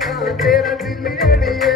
रखा तेरा दिल अड़िए,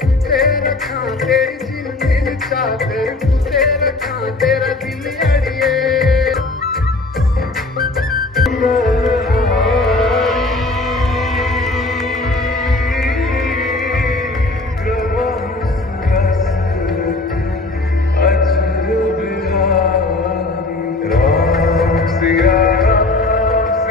तेरा रखा तेरी जिंदगी चादर, तुझे रखा तेरा दिल अड़िए।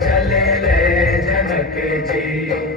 चले ले जनक जी,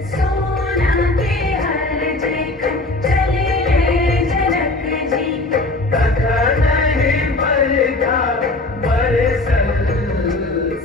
सोना के हर जगह चले ले जनक जी, कथा नहीं बरखा बरसल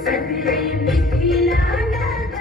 सगले मिथिला नगरी।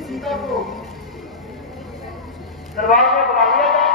सीता को दरबार में बुला लिया जाए।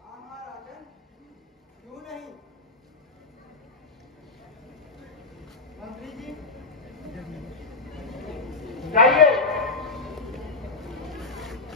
हाँ महाराजन, क्यों नहीं? मंत्री जी जाइए,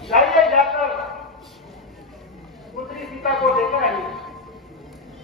जाइए जाकर पुत्री सीता को लेकर आइए।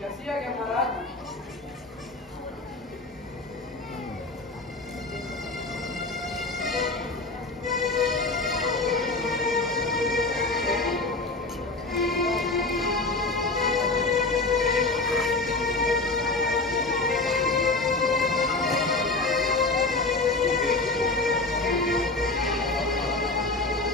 कैसी है क्या महाराज?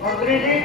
मंत्री जी,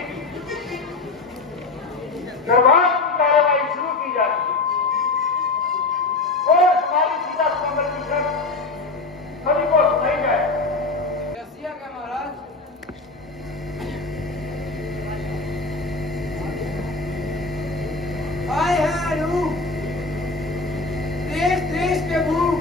दरबार की कार्रवाई शुरू की जाती है और हमारी सीता स्वयंवर की शर्त सभी को सुनाई जाए। रसिया का महाराज, आए हैं रूप देश देश के भूख,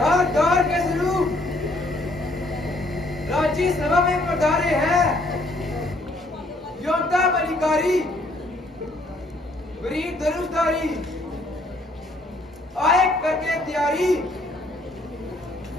दौर दौर के स्वरूप राज्य सभा में पधारे हैं योद्धा बलिकारी वीर धनुषधारी, आए करके तैयारी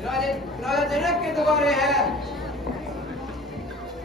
राजा जनक के द्वारे है,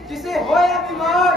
जिसे होए अभिमान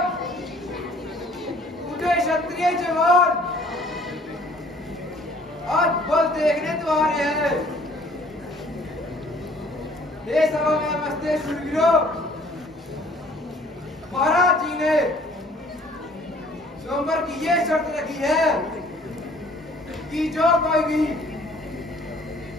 उठे क्षत्रिय जवान, आज बल देखने द्वारे है। हे सभा में नमस्ते शूरवीरों, महाराज जी ने स्वयंवर की ये शर्त रखी है कि जो कोई भी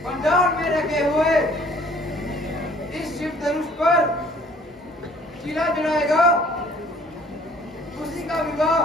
भंडार में रखे हुए इस शिव धनुष पर चिला जलाएगा, उसी का विवाह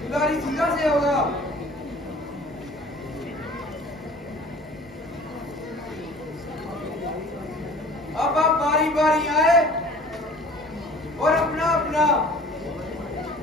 दुलारी सीता से होगा।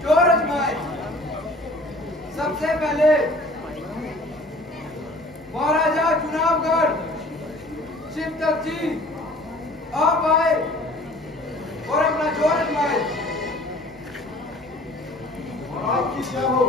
जोर अजमाए। सबसे पहले महाराजा चुनावगढ़ शिवदत्त जी आप आए और अपना जोर अजमाए। आपकी क्या हो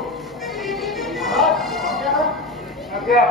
आज्ञा।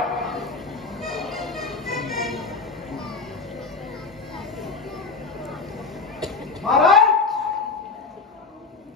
महाराज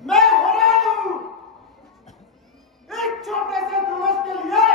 मैं हैरान हूं, एक छोटे से दिवस के लिए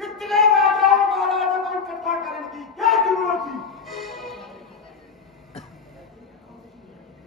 कितने राजाओं महाराजों को इकट्ठा करने की क्या जरूरत थी?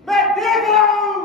मैं देख रहा हूं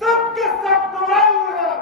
सबके सब दौड़ाए हुए हैं।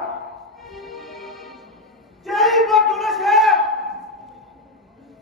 यही वो जुलूस है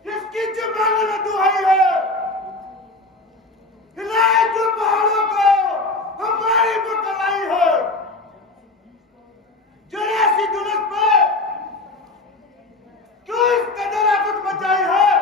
जिसकी जमाने में दुहाई है। हिलाए जो पहाड़ों को हमारी बुकलाई है। जरा सी जुलूस में क्यों इस कदर आफत मचाई है?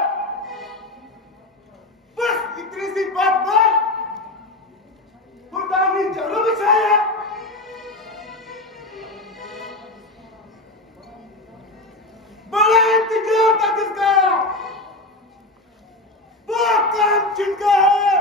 बस इतनी सी बात पर खुदानी जरूर बिछाई है। बड़ा इंतजार था किसका? वो काम जिनका है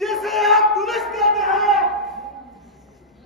जिसे आप दुरुस्त कहते हैं,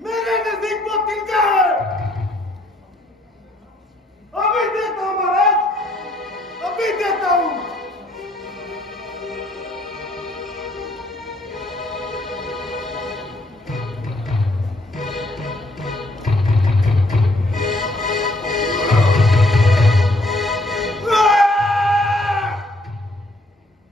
मेरे नजदीक वो तिनका है। अभी देता हूं महाराज, अभी देता हूं।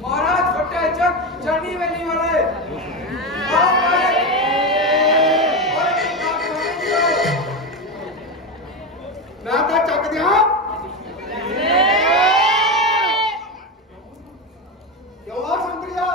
महाराज छोटे चक चढ़नी वेली वाले आप आए और एक काम करने दिया। मैं तो चक दिया क्यों आ संतरिया?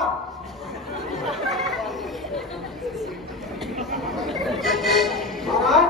महाराज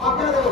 आज्ञा दो।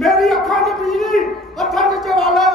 मेरी अखा ने बिजली हथा नीचे वाला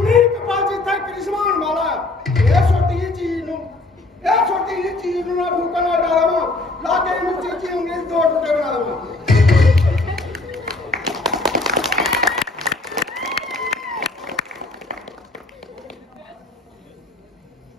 उन्हीं कपाल जितना करिश्मा होने वाला। ये छोटी ही चीज ना भूखा ना डालवा लाके इन चीची उंगली दो टुकड़े बना दूंगा।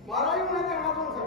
महाराज उन्हें कहना कौन सा?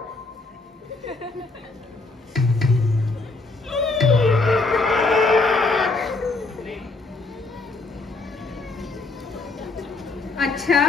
अच्छा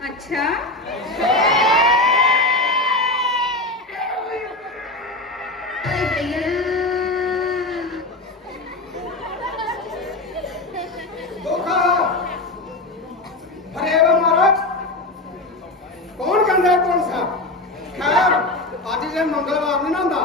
अच्छा अरे भैया धोखा। अरे वो महाराज कौन कहता है कौन सा? खैर आज जे मंगलवार नहीं ना होता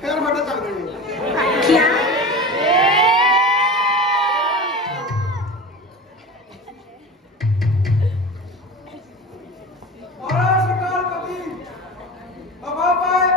फिर बड़े चल गए। क्या महाराज सरकारपति अब आप आए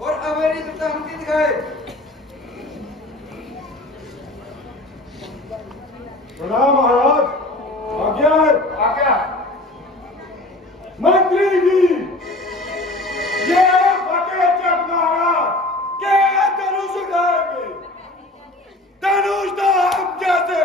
और अवेरी तथा हमकी दिखाए। प्रणाम महाराज। आज्ञा आज्ञा। मंत्री जी ये फटे चक महाराज के धनुष उठाएंगे। धनुष तो हम जैसे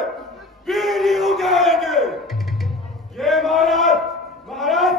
वीर ही उठाएंगे। ये महाराज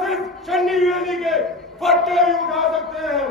सिर्फ छन्नी वेली के फट्टे ही उठा सकते हैं।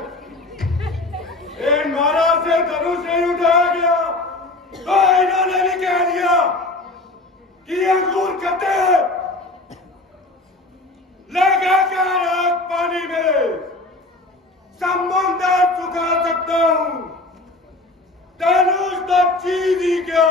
इन महाराज से धनुष नहीं उठाया गया तो इन्होंने भी कह दिया कि अंगूर खट्टे हैं। लगा कर आग पानी में समुद्र सुखा सकता हूं। धनुष तो चीज ही क्या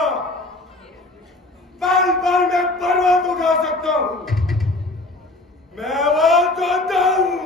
पल पल में पर्वत उठा सकता हूं। मैं वो चाहता हूं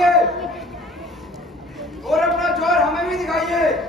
भागिए और अपना जोर हमें भी दिखाइए।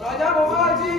राजा भोपाल जी,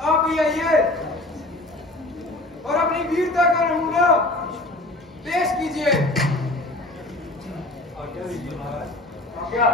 आप भी आइए और अपनी वीरता का नमूना पेश कीजिए। क्या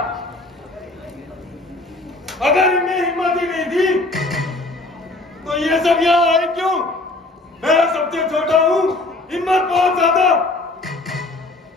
अगर इनमें हिम्मत ही नहीं थी तो ये सब यहाँ आए क्यों? मैं सबसे छोटा हूँ, हिम्मत बहुत ज्यादा।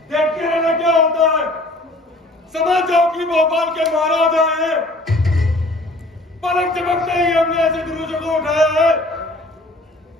देखते रहना क्या होता है। समझ जाओ कि भोपाल के महाराज आए हैं। पलक चमकते ही हमने ऐसे धनुषों को उठाया है,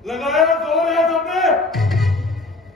लगाया जोर है सबने,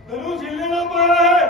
धनुष हिलने ना पाया है।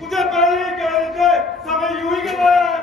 मुझे पहले ही कह रहे थे, समय यूं ही गवाया है।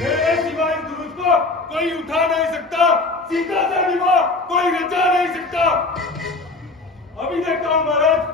मेरे सिवा इस धनुष को कोई उठा नहीं सकता, सीता से विवाह कोई रचा नहीं सकता। अभी देखता हूं महाराज।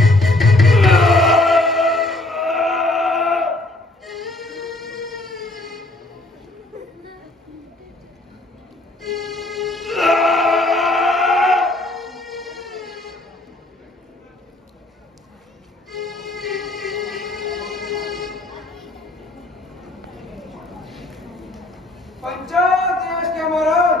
पंचायत देश के महाराज,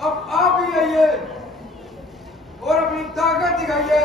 अब आप भी आइए और अपनी ताकत दिखाइए।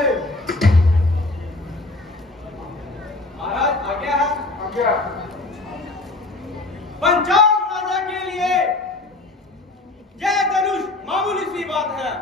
महाराज आज्ञा है। आज्ञा। पंजाब राजा के लिए यह धनुष मामूली सी बात है।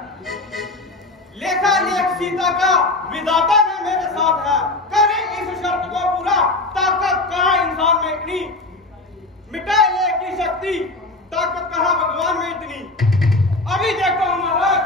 लेखा लेख सीता का विधाता ने मेरे साथ है। करे इस शर्त को पूरा, ताकत कहाँ इंसान में इतनी, मिटाए लेख की शक्ति, ताकत कहाँ भगवान में इतनी। अभी देखता हूँ महाराज,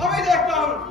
अभी देखता हूँ।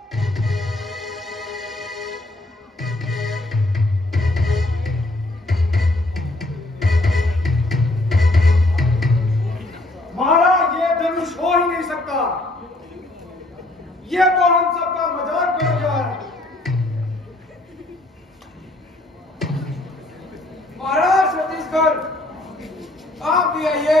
आप भी आइए।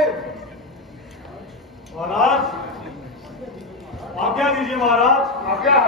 महाराज आज्ञा दीजिए महाराज। आज्ञा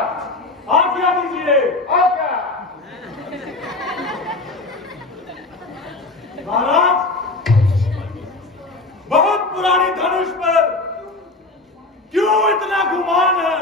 आज्ञा दीजिए। आज्ञा महाराज बहुत पुरानी धनुष पर क्यों इतना गुमान है?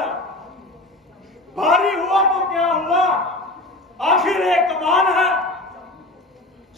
भारी हुआ तो क्या हुआ, आखिर एक कमान है।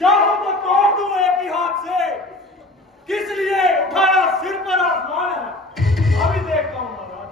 चाहो तो तोड़ दूं एक ही हाथ से, किस लिए उठाया सिर पर आसमान है। अभी देखता हूं महाराज।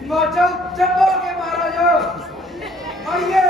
हिमाचल चंबा के महाराजा आइए।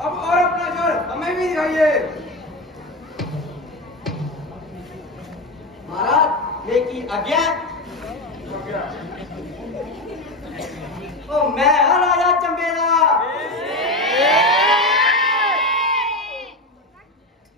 अब और अपना जोर हमें भी दिखाइए। महाराज लेकी आज्ञा। ओ मैं राजा चंबेला।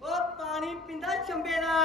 ओ पानी पिंदा चंबेला।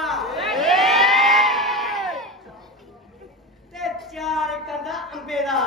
ते चार कंदा अंबेला।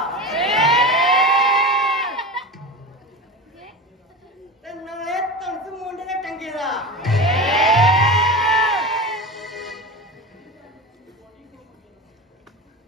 ते नाले तंस मुंडे दे टंगेला।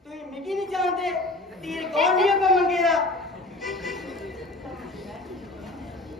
तुम मिगी नहीं जानते तीर कौन नहीं पे मंगेला।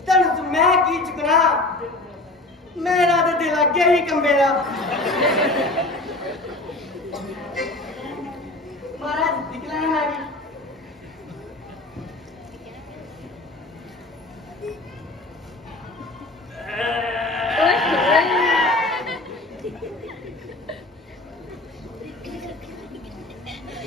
तंस मैं की चुकना, मेरा तो दिल अगे ही कंबेला। महाराज निकला ना मैं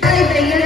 अरे भैया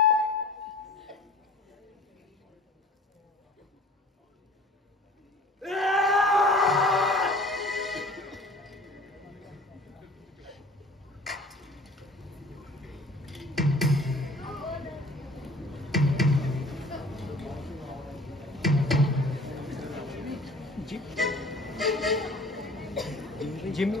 जिम्मी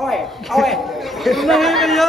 ओए नहीं भैया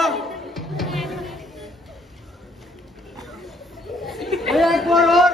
एक बार और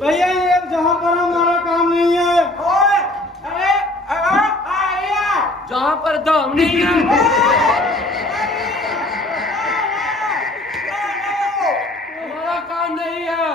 भैया ये जहाँ पर हमारा काम नहीं है जहाँ पर दाम नहीं है हमारा काम नहीं है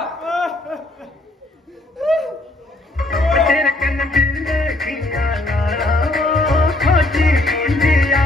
तेरे कन दिल में खिया नारा खोजी मुंडिया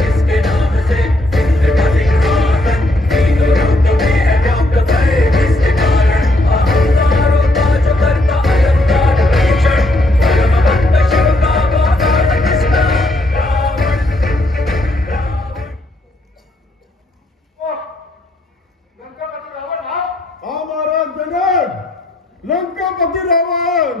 लंकापति रावण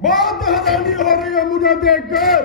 बहुत हैरानी हो रही है मुझे देखकर।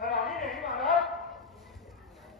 हैरानी नहीं महाराज,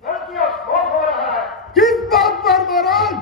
बल्कि अफसोस हो रहा है। किस बात पर महाराज?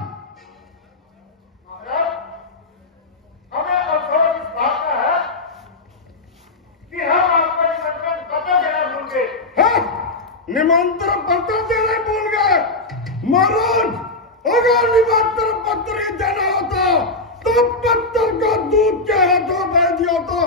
महाराज, हमें अफसोस इस बात का है कि हम आपका निमंत्रण पत्र देना भूल गए। निमंत्रण पत्र देना भूल गए महाराज। अगर निमंत्रण पत्र ही देना होता तो पत्र को दूध के हाथों भेज दिया होता।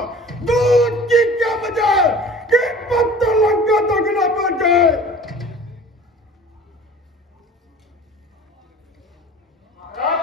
दूध की क्या वजह कि पत्र लंका तक न पहुंचे। महाराज,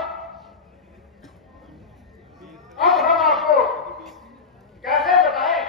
अब हम आपको कैसे बताएं?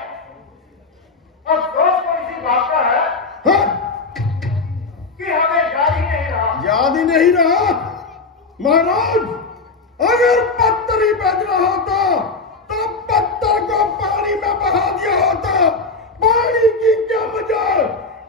अफसोस तो इसी बात का है कि हमें याद ही नहीं रहा। याद ही नहीं रहा महाराज। अगर पत्थर ही भेजना होता तो पत्थर को पानी में बहा दिया होता। पानी की क्या वजह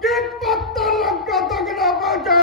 कि पत्थर लंका तक न पहुंचे।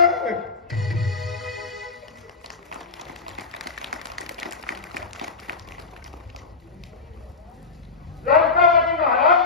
लंकापति महाराज,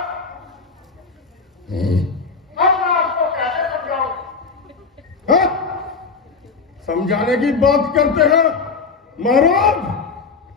अब मैं आपको कैसे समझाऊं? हाँ? समझाने की बात करते हैं महाराज।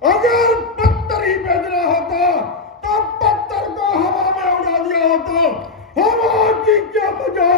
अगर पत्थर ही भेजना होता तो पत्थर को हवा में उड़ा दिया होता। हवा की क्या वजह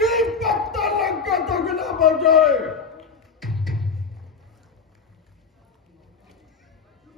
कि पत्थर लंका तक न पहुंचे।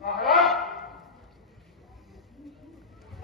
महाराज,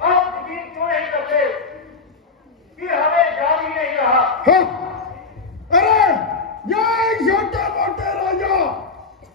आप यकीन क्यों नहीं करते कि हमें याद ही नहीं रहा? हाँ? अरे ये छोटे मोटे राजा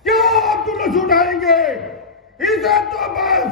क्या तुलस उठाएंगे? इसे तो बस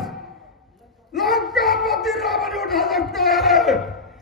लंकापति रावण उठा सकता है।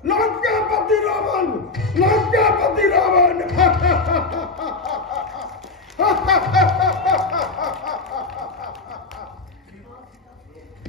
लंकापति रावण, लंकापति रावण।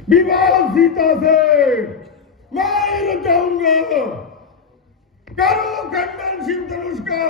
विवाह सीता से मैं रचाऊंगा। करो खंडन शिव धनुष का।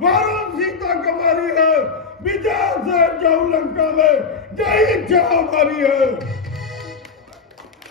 वारुण सीता कुमारी है। विजय से जाऊं लंका में। जय इच्छा हमारी है।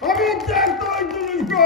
अभी देखता हूं धनुष को।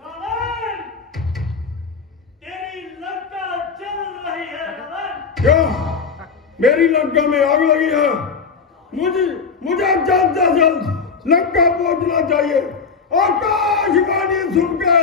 रावण, तेरी लंका जल रही है रावण। क्या मेरी लंका में आग लगी है? मुझे जल्द से जल्द लंका पहुंचना चाहिए। आकाशवाणी सुनकर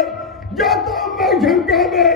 जाता हूं मैं शंका में,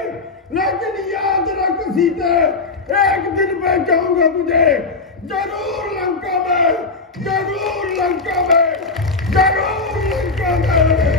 लेकिन याद रख सीते, एक दिन पहुंचाऊंगा तुझे जरूर लंका में। जरूर लंका में। जरूर लंका में।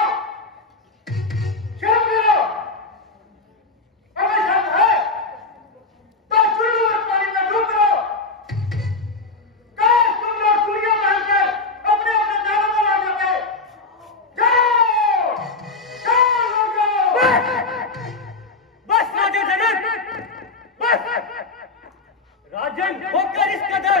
राजन होकर इस कदर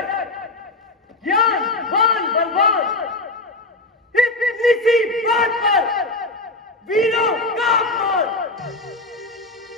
ज्ञानवान बलवान इतनी सी बात पर वीरों का अपमान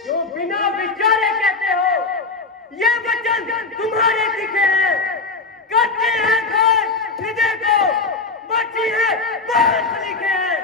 जो बिना विचारे कहते हो ये वचन तुम्हारे लिखे हैं करते हैं घर हृदय को बची है बात लिखे हैं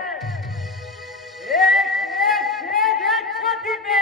एक एक छेद है छाती पे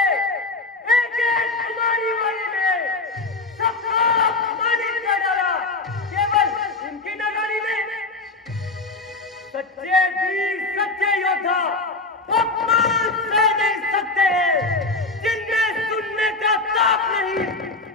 एक एक तुम्हारी वाली में सबको अपमानित कर डाला केवल इनकी नगारी में सच्चे वीर सच्चे योद्धा अपमान सह नहीं सकते जिनमें सुनने का ताप नहीं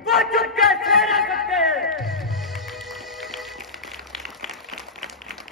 वो चुप कैसे रह सकते हैं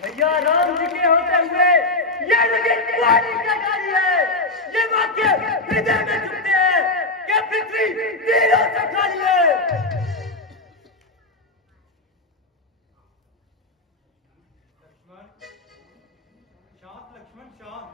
भैया राम जी के होते हुए ये लगी कुआरी का गाली है ये वाक्य हृदय में चुभते हैं कि पृथ्वी वीरों से खाली है लक्ष्मण शांत।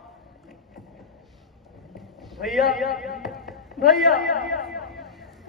भैया भैया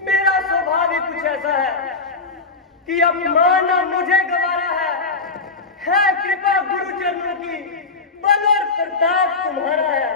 मेरा स्वभाव ही कुछ ऐसा है कि अब माना मुझे गवारा है कृपा गुरु चरणों की बल और प्रताप तुम्हारा है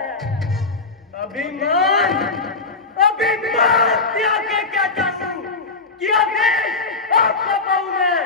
अभिमान त्याग के क्या चाहूं कि अगर आपका पाऊं मैं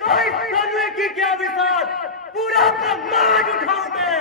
तो इस सोने की क्या विसात पूरा ब्रह्मांड उठाऊं मैं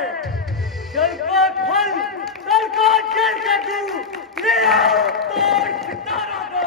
जल को जल कर दूं ले आओ तोड़ सितारों को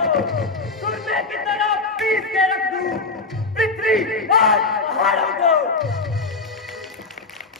सुरमे की तरह पीस के रख दूं पृथ्वी और पहाड़ों को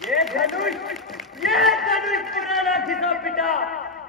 ये धनुष पुराना घिसा पिटा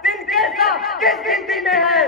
दिन कैसा किस गिनती में है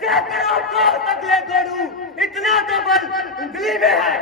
सैकड़ों को तकले दौड़ूं इतना तो बल उंगली में है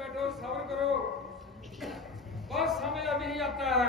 बैठो सब्र करो बस हमें अभी आता है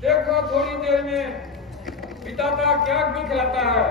देखो थोड़ी देर में पिता क्या दिखलाता है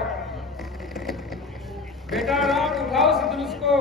बेटा राम उठाओ इस धनुष को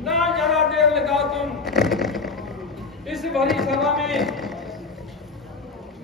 ना ज्यादा देर लगाओ तुम इस भरी सभा में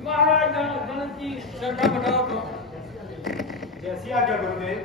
महाराज जनक की श्रद्धा बढ़ाओ तुम जैसी आज्ञा गुरुदेव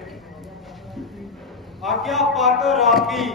आज्ञा पाकर आपकी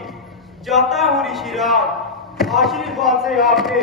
जाता हूँ ऋषिराज आशीर्वाद से आपके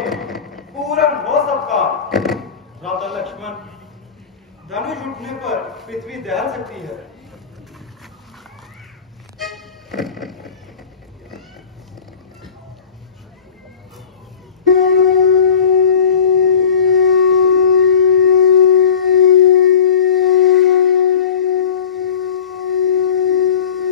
पूर्ण हो सबका राजा लक्ष्मण धनुष उठने पर पृथ्वी दहल सकती है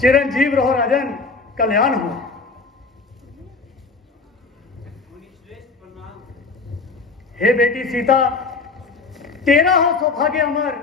चिरंजीव रहो राजन कल्याण हो हे बेटी सीता तेरा हो सौभाग्य अमर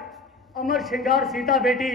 अमर श्रृंगार सीता बेटी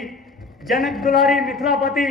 जनक दुलारी मिथिलापति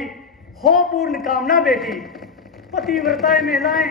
हो पूर्ण कामना बेटी पतिव्रताएं महिलाएं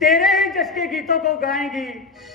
तेरे ही जश के गीतों को गाएंगी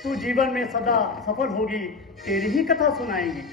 तू जीवन में सदा सफल होगी तेरी ही कथा सुनाएंगी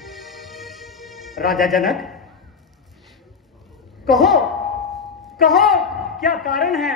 राजा जनक कहो कहो क्या कारण है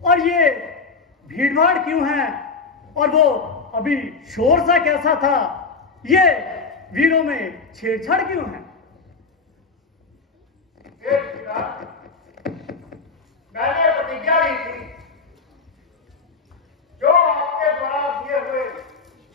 और ये भीड़ भाड़ क्यों है और वो अभी शोर सा कैसा था, ये वीरों में छेड़छाड़ क्यों है? मैंने प्रतिज्ञा ली थी, जो आपके द्वारा दिए हुए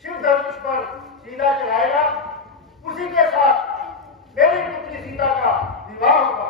शिव धनुष पर सीधा चलाएगा, उसी के साथ मेरी पुत्री सीता का विवाह होगा।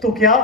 तो क्या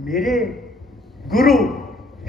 मेरे गुरु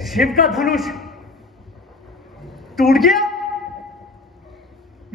शिव का धनुष टूट गया?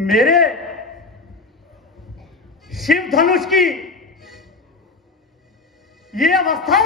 मेरे शिव धनुष की ये अवस्था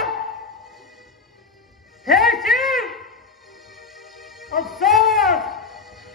है शिव?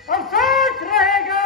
अफसोस रहेगा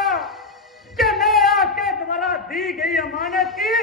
कि मैं आपके द्वारा दी गई अमानत की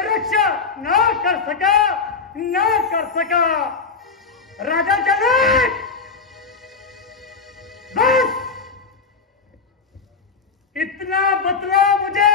रक्षा ना कर सका। राजा जनक, बस इतना बतला मुझे,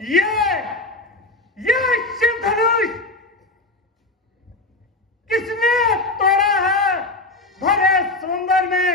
ये शिव धनुष किसने तोड़ा है? भरे समुंदर में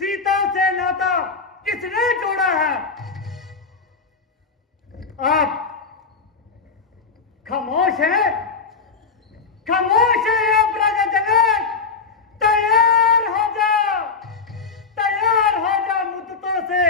सीता से नाता किसने जोड़ा है? आप खामोश है आप राजा जनक। तैयार हो जा मुद्दतों से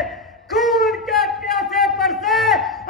खून के प्यासे पर से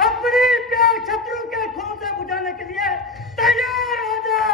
अपनी प्यास शत्रु के खून से बुझाने के लिए तैयार हो जा।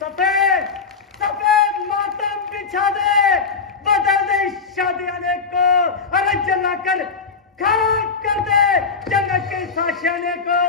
सफेद मातम बिछा दे, बदल दे शादियाने को, अरे जलाकर खाक कर दे जनक के साशियाने को।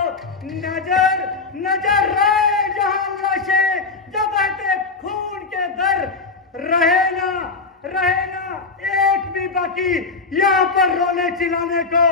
नजर रहे जहां लाशें जब बहते खून के दर, रहे ना एक भी बाकी यहाँ पर रोने चिल्लाने को।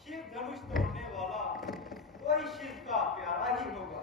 शिव धनुष तोड़ने वाला कोई शिव का प्यारा ही होगा।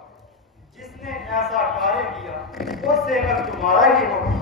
जिसने ऐसा कार्य किया वो सेवक तुम्हारा ही होगा।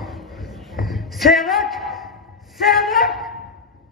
सेवक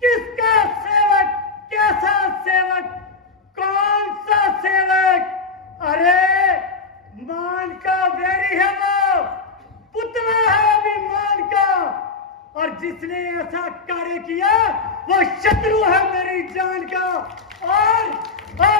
किसका सेवक? कैसा सेवक? कौन सा सेवक? अरे मान का बैरी है वो, पुतला है अभी मान का, और जिसने ऐसा कार्य किया वो शत्रु है मेरी जान का। और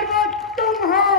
वो तुम हो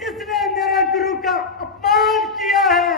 जिसने मेरे गुरु का अपमान किया है।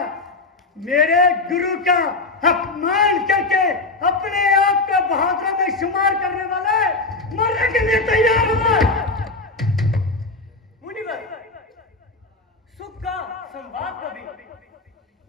मेरे गुरु का अपमान करके अपने आप को बहादुर में शुमार करने वाले मरने के लिए तैयार हो। मुनिवर, सुख का संवाद कभी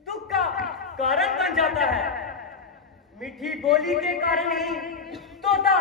दुख का कारण बन जाता है। मीठी बोली के कारण ही तोता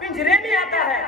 पिंजरे में आता है।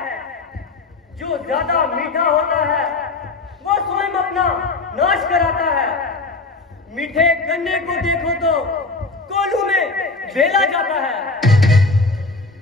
जो ज्यादा मीठा होता है वो स्वयं अपना नाश कराता है। मीठे गन्ने को देखो तो कोल्हू में बेला जाता है।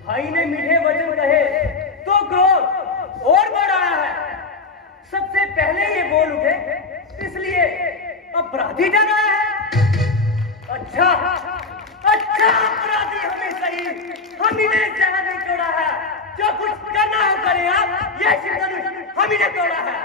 भाई ने मीठे वचन कहे तो क्रोध और बढ़ आया है। सबसे पहले ये बोल उठे, इसलिए अपराधी डराया है। अच्छा अपराधी हमें सही, हम इन्हें जहां नहीं तोड़ा है। जो कुछ करना हो करे आप, ये शिव धनुष हम इन्हें तोड़ा है।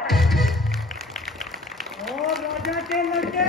और राजा के लड़के,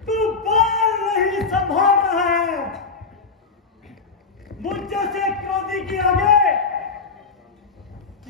तू बोल नहीं संभाल रहा है। मुझ जैसे क्रोधी की आगे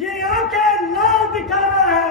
ये आंखें लाल दिखा रहा है।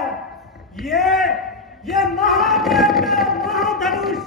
ये महादेव का महाधनुष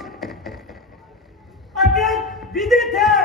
अत्यंत विदित है,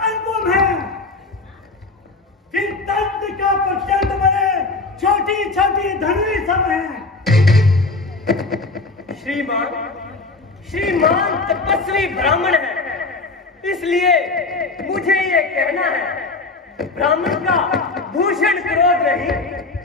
अनुपम है। फिर तंत्र का प्रचंड बने छोटी धनुष सब है। श्रीमान तपस्वी ब्राह्मण है, इसलिए मुझे ये कहना है, ब्राह्मण का भूषण क्रोध नहीं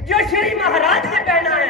जो श्री महाराज ने पहना है।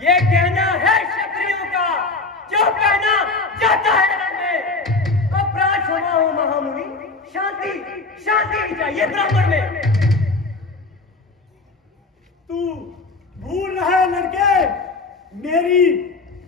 ये कहना है क्षत्रियों का जो कहना चाहता है रण में। अपराध क्षमा हो महामुनि, शांति चाहिए ब्राह्मण में। तू भूल रहा है लड़के, मेरी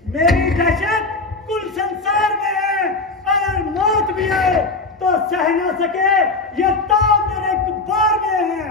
दहशत कुल संसार में है। अगर मौत भी है तो सह न सके, ये ताव मेरे कुब्बार में है।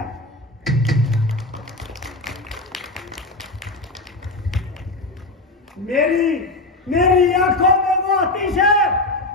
मेरी आंखों में वो आतिश है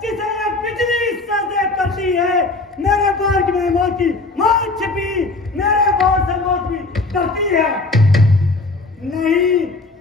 जिसे ये बिजली सजे करती है। मेरे बाग में मौत की मौत छिपी, मेरे बाग से मौत भी करती है।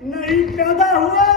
नहीं पैदा हुआ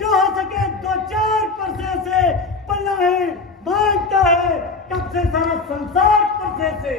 जो हो सके 2-4 परसे से पल्ला है बांटता है, कब से सारा संसार परसे से।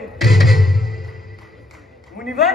मुनिवर,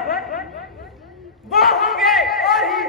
वो होंगे और ही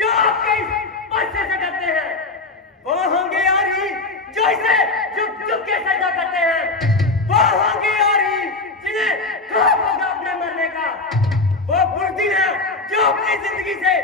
जो आपके इस परसे से डरते हैं, वो होंगे और ही जो इसे चुप के सजा करते हैं, वो होंगे और ही जिन्हें खौफ होगा अपने मरने का, वो बुज़दिल हैं जो अपनी जिंदगी से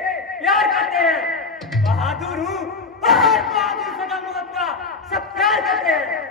प्यार करते हैं। बहादुर हूँ और बहादुर सदा मौत का सत्कार करते हैं।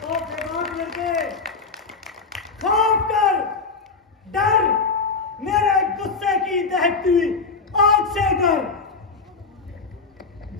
तो बेबाक लड़के, खौफ कर, डर, मेरे गुस्से की दहकती हुई आग से डर।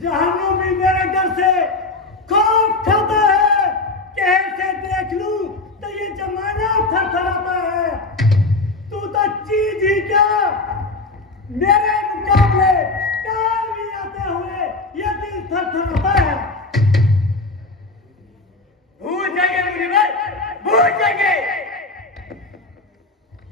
जहन्नुम भी मेरे डर से खौफ खाता है, कैसे देख लूं तो ये जमाना थरथराता है। तू तो चीज ही क्या, मेरे मुकाबले काल भी आते हुए ये दिल थरथराता है। भूल जाइए मुनिवर, भूल जाइए।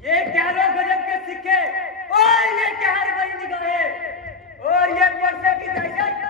ये ग्यारह गजब के सिक्के और ये कहर भरी निगाहें और ये परसे की दहशत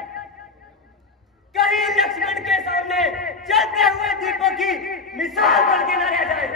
कहीं लक्ष्मण के सामने चलते हुए दीपों की मिसाल बन के न रह जाए।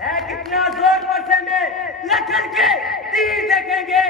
है कितना जोर परसे में लखन के तीर देखेंगे,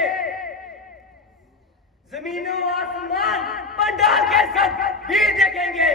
जमीनों आसमान पंडाल के सब भी देखेंगे,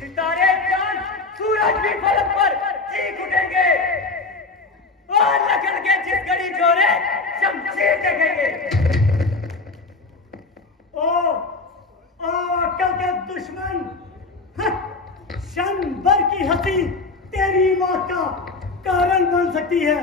सितारे चांद सूरज भी फलक पर चीख उठेंगे और लखन के जिस घड़ी जोरे शमशीर देखेंगे। ओ अक्ल के दुश्मन, क्षण भर की हंसी तेरी मौत का कारण बन सकती है।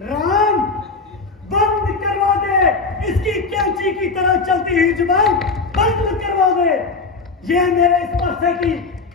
राम, बंद करवा दे इसकी कैंची की तरह चलती हुई जुबान, बंद करवा दे। ये मेरे इस परसे की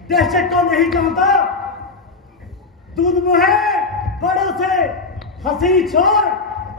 दहशत को नहीं जानता। दूध मुहे बड़ों से हंसी छोड़,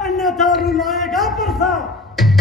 अन्यथा रुलाएगा परसा,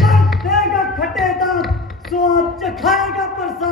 कर देगा खट्टे दांत, स्वाद चखाएगा परसा।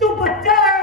तू बच्चा है,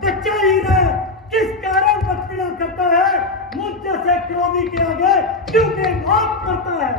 बच्चा ही रहे, किस कारण बचपना करता है, मुझ जैसे क्रोधी के आगे क्योंकि माफ करता है।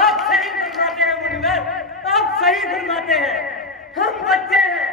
आप सही फरमाते हैं मुनिवर, आप सही फरमाते हैं। हम बच्चे हैं,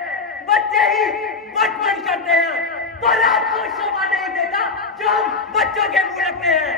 बच्चे ही बचपन करते हैं, पर आपको शोभा नहीं देता जो हम बच्चों के मुंह लगते हैं।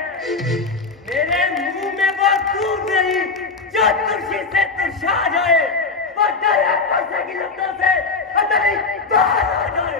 मेरे मुंह में वो दूध नहीं जो तुलसी से तुरशा जाए, पर तेरे परसे की लपटों से हथेली बाहर आ जाए।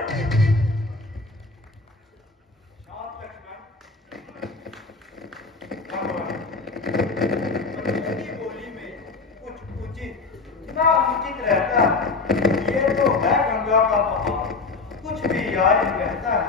बोली में कुछ उचित ना उचित रहता है। ये तो है गंगा का बहाव, कुछ भी याद रहता है।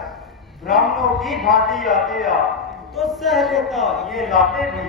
ब्राह्मणों की भांति आते आप तो सह लेता ये लाते भी,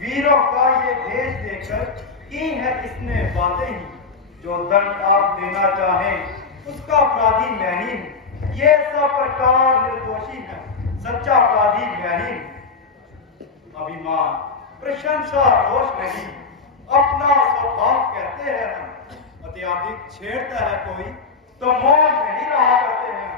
वीरों का ये भेष देकर की है इसने बातें ही। जो दंड आप देना चाहें उसका अपराधी मैं ही हूं। ये सब प्रकार निर्दोषी है, सच्चा अपराधी मैं ही हूं। अभिमान, प्रशंसा, रोष नहीं, अपना स्वभाव कहते हैं हम। अत्याधिक छेड़ता है कोई तो मौन नहीं रहा करते हैं।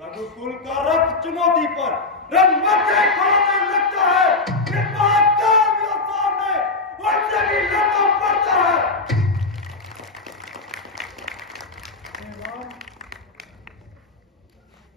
रघुकुल का रथ चुनौती पर रंगमंचे खोलने लगता है, फिर बात सामने उनसे भी लड़ना पड़ता है।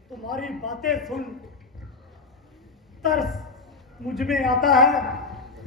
तुम्हारी बातें सुन तरस मुझ में आता है,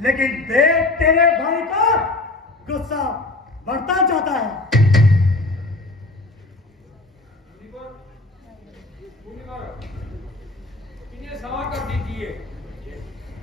लेकिन देख तेरे भाई का गुस्सा बढ़ता जाता है। इन्हें क्षमा कर दीजिए,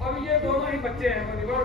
अब ये दोनों ही बच्चे हैं मुनिवर।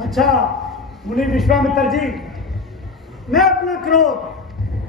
अच्छा मुनि विश्वामित्र जी, मैं अपना क्रोध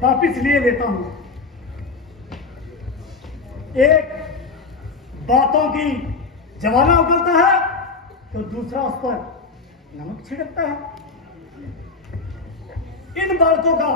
वापिस लिए लेता हूं। एक बातों की जमाना उगलता है तो दूसरा उस पर नमक छिड़कता है। इन बालकों का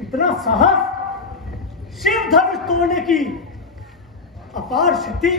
इतना साहस, शिव धनुष तोड़ने की अपार शक्ति,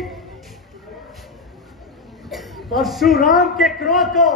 परशुराम के क्रोध को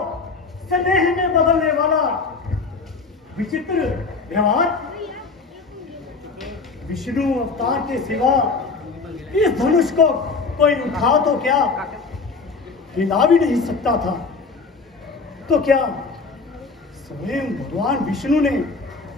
स्नेह में बदलने वाला विचित्र व्यवहार। विष्णु अवतार के सिवा इस धनुष को कोई उठा तो क्या, हिला भी नहीं सकता था। तो क्या स्वयं भगवान विष्णु ने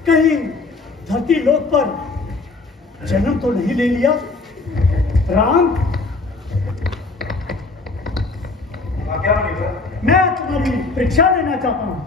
कहीं धरती लोक पर जन्म तो नहीं ले लिया? राम, क्या मुनिवर? मैं तुम्हारी परीक्षा लेना चाहता हूं।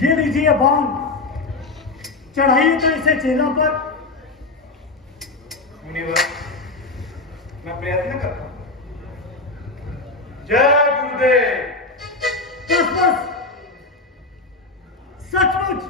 ये लीजिए बाण, चढ़ाइए तो इसे चेला पर। मुनिवर, मैं प्रयत्न करता हूं। जय गुरुदेव। बस सचमुच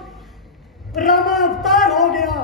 रामा अवतार हो गया।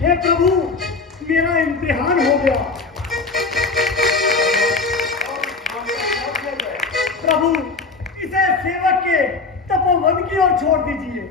हे प्रभु, मेरा इम्तिहान हो गया। प्रभु, इसे सेवक के तपोवन की ओर छोड़ दीजिए।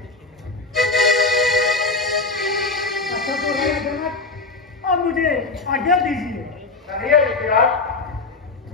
अच्छा तो राजा जनक, अब मुझे आज्ञा दीजिए। नहीं है ऋषिराज,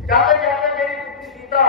जाते जाते मेरी पुत्री सीता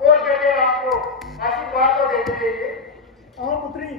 और बेटे राम को आशीर्वाद तो देते रहिए। और पुत्री,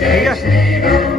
ठीक है।